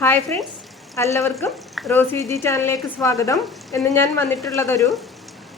Hi friends, എല്ലാവർക്കും Rossi G ചാനലിലേക്ക് സ്വാഗതം. ഇന്ന് ഞാൻ വന്നിട്ടുള്ളതൊരു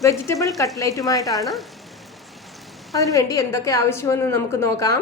വെജിറ്റബിൾ കട്ട്ലേറ്റുമായിട്ടാണ്. അതിനുവേണ്ടി എന്തൊക്കെ ആവശ്യമെന്ന് നമുക്ക് നോക്കാം.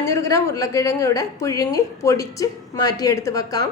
500 ഗ്രാം ഉരുളക്കിഴങ്ങ് ഇവിടെ പുഴുങ്ങി പൊടിച്ച് മാറ്റിയെടുത്ത് വെക്കാം.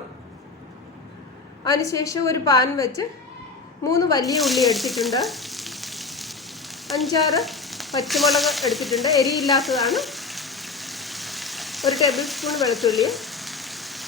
അതിനുശേഷം ഒരു പാൻ വെച്ച് 3 വലിയ ഉള്ളി എടുത്തിട്ടുണ്ട്, 5-6 പച്ചമുളക് എടുത്തിട്ടുണ്ട്, എരിയില്ലാത്തതാണ്. 1 ടേബിൾ സ്പൂൺ വെളുത്തുള്ളി,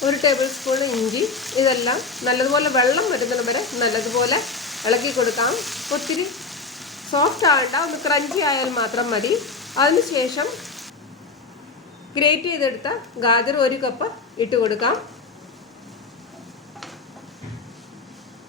1 ടേബിൾ സ്പൂൺ ഇഞ്ചി. ഇതെല്ലാം നല്ലതുപോലെ വെള്ളം വരുന്നത് വരെ നല്ലതുപോലെ ഇളക്കി കൊടുക്കാം. ഒത്തിരി സോഫ്റ്റ് ആകണ്ട, ഒന്ന് ക്രഞ്ചി ആയാൽ മാത്രം മതി. അതിനുശേഷം ഗ്രേറ്റ് ചെയ്തെടുത്ത ഗാജർ 1 കപ്പ് ഇട്ട് കൊടുക്കാം.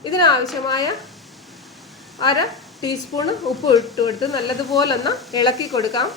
ഇതിനാവശ്യമായ 1/2 ടീസ്പൂൺ ഉപ്പ് ഇട്ട് കൊടുത്ത് നല്ലതുപോലെ ഒന്ന് ഇളക്കി കൊടുക്കാം.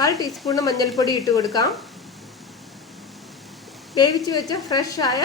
1/4 ടീസ്പൂൺ മഞ്ഞൾപ്പൊടി ഇട്ട് കൊടുക്കാം. വേവിച്ച് വെച്ച ഫ്രഷ് ആയ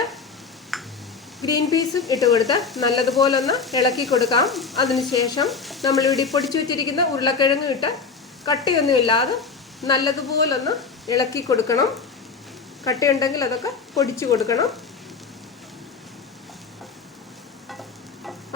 ഗ്രീൻ പീസും ഇട്ട് കൊടുത്ത് നല്ലതുപോലെ ഒന്ന് ഇളക്കി കൊടുക്കാം. അതിനുശേഷം നമ്മളിവിടെ പൊടിച്ചു വെച്ചിരിക്കുന്ന ഉരുളക്കിഴങ്ങ് ഇട്ട് കട്ടിയൊന്നുമില്ലാതെ നല്ലതുപോലൊന്ന് ഇളക്കി കൊടുക്കണം. കട്ടിയുണ്ടെങ്കിൽ അതൊക്കെ പൊടിച്ചു കൊടുക്കണം.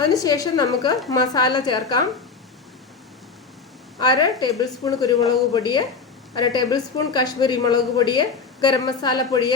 അതിനുശേഷം നമുക്ക് മസാല ചേർക്കാം. 1/2 ടേബിൾ സ്പൂൺ കുരുമുളക് പൊടി, 1/2 ടേബിൾ സ്പൂൺ കാശ്മീരി മുളക് പൊടി, ഗരം മസാല പൊടി,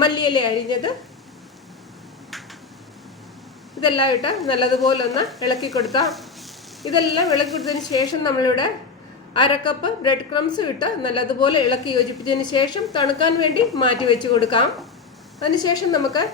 മല്ലിയില അരിഞ്ഞത്, ഇതെല്ലാം ഇട്ട് നല്ലതുപോലെ ഒന്ന് ഇളക്കി കൊടുക്കാം. ഇതെല്ലാം ഇളക്കി കൊടുത്തതിന് ശേഷം നമ്മളിവിടെ 1/2 കപ്പ് ബ്രെഡ് ക്രംസ് ഇട്ട് നല്ലതുപോലെ ഇളക്കി യോജിപ്പിച്ചതിന് ശേഷം തണുക്കാൻ വേണ്ടി മാറ്റി വെച്ച് കൊടുക്കാം. അതിനുശേഷം നമുക്ക്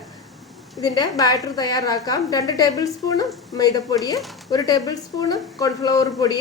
ഇതിൻ്റെ ബാറ്റർ തയ്യാറാക്കാം. 2 ടേബിൾ സ്പൂൺ മൈദപ്പൊടി, 1 ടേബിൾ സ്പൂൺ കോൺഫ്ലവർ പൊടി,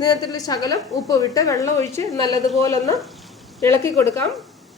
നീളത്തിലുള്ള ശകലം ഉപ്പ് വിട്ട് വെള്ളം ഒഴിച്ച് നല്ലതുപോലെ ഒന്ന് ഇളക്കി കൊടുക്കാം.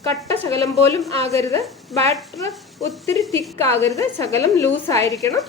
കട്ട ശകലം പോലും ആകരുത്, ബാറ്റർ ഒത്തിരി തിക്ക് ആകരുത്, ശകലം ലൂസ് ആയിരിക്കണം.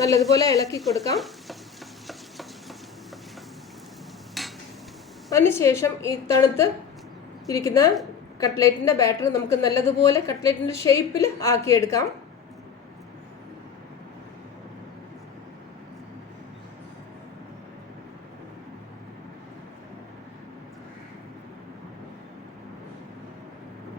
നല്ലതുപോലെ ഇളക്കി കൊടുക്കാം. അതിനുശേഷം ഈ തണുത്ത് ഇരിക്കുന്ന കട്ട്ലേറ്റിൻ്റെ ബാറ്റർ നമുക്ക് നല്ലതുപോലെ കട്ട്ലേറ്റിൻ്റെ ഷേപ്പിൽ ആക്കിയെടുക്കാം.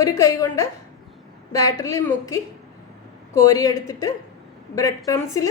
ഒരു കൈ കൊണ്ട് ബാറ്ററിൽ മുക്കി കോരിയെടുത്തിട്ട് ബ്രെഡ് ക്രംസിൽ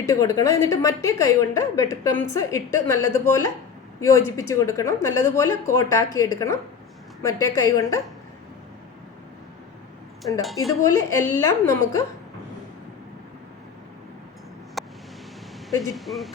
ഇട്ട് കൊടുക്കണം. എന്നിട്ട് മറ്റേ കൈ കൊണ്ട് ബ്രെഡ് ക്രംസ് ഇട്ട് നല്ലതുപോലെ യോജിപ്പിച്ച് കൊടുക്കണം. നല്ലതുപോലെ കോട്ടാക്കി എടുക്കണം മറ്റേ കൈ കൊണ്ട്. ഉണ്ടോ, ഇതുപോലെ എല്ലാം നമുക്ക്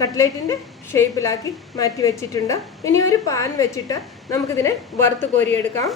കട്ട്ലേറ്റിൻ്റെ ഷേപ്പിലാക്കി മാറ്റി വെച്ചിട്ടുണ്ട്. ഇനി ഒരു പാൻ വെച്ചിട്ട് നമുക്കിതിനെ വറുത്ത് കോരിയെടുക്കാം.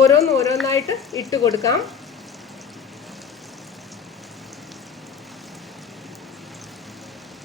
ഓരോന്നായിട്ട് ഇട്ട് കൊടുക്കാം.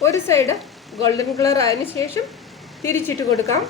ഒരു സൈഡ് ഗോൾഡൻ കളർ ആയതിനു ശേഷം തിരിച്ചിട്ട് കൊടുക്കാം.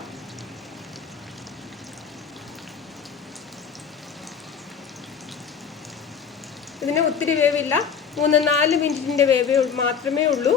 ഇതിന് ഒത്തിരി വേവില്ല, 3-4 മിനിറ്റിൻ്റെ വേവ് മാത്രമേ ഉള്ളൂ.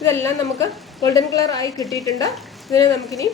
ഇതെല്ലാം നമുക്ക് ഗോൾഡൻ കളർ ആയി കിട്ടിയിട്ടുണ്ട്. ഇതിനെ നമുക്കിനി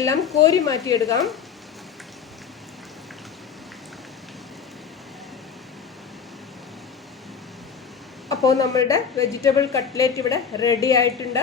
എല്ലാം കോരി മാറ്റിയെടുക്കാം. അപ്പോൾ നമ്മളുടെ വെജിറ്റബിൾ കട്ട്ലേറ്റ് ഇവിടെ റെഡി ആയിട്ടുണ്ട്.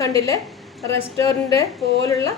കണ്ടില്ലേ, റെസ്റ്റോറൻറ്റ് പോലുള്ള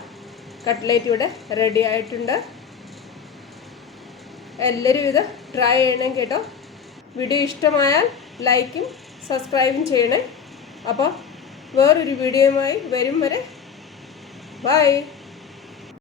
കട്ട്ലേറ്റ് ഇവിടെ റെഡി ആയിട്ടുണ്ട്. എല്ലാവരും ഇത് ട്രൈ ചെയ്യണം കേട്ടോ. വീഡിയോ ഇഷ്ടമായാൽ ലൈക്കും സബ്സ്ക്രൈബും ചെയ്യണേ. അപ്പോൾ വേറൊരു വീഡിയോയുമായി വരും വരെ ബൈ.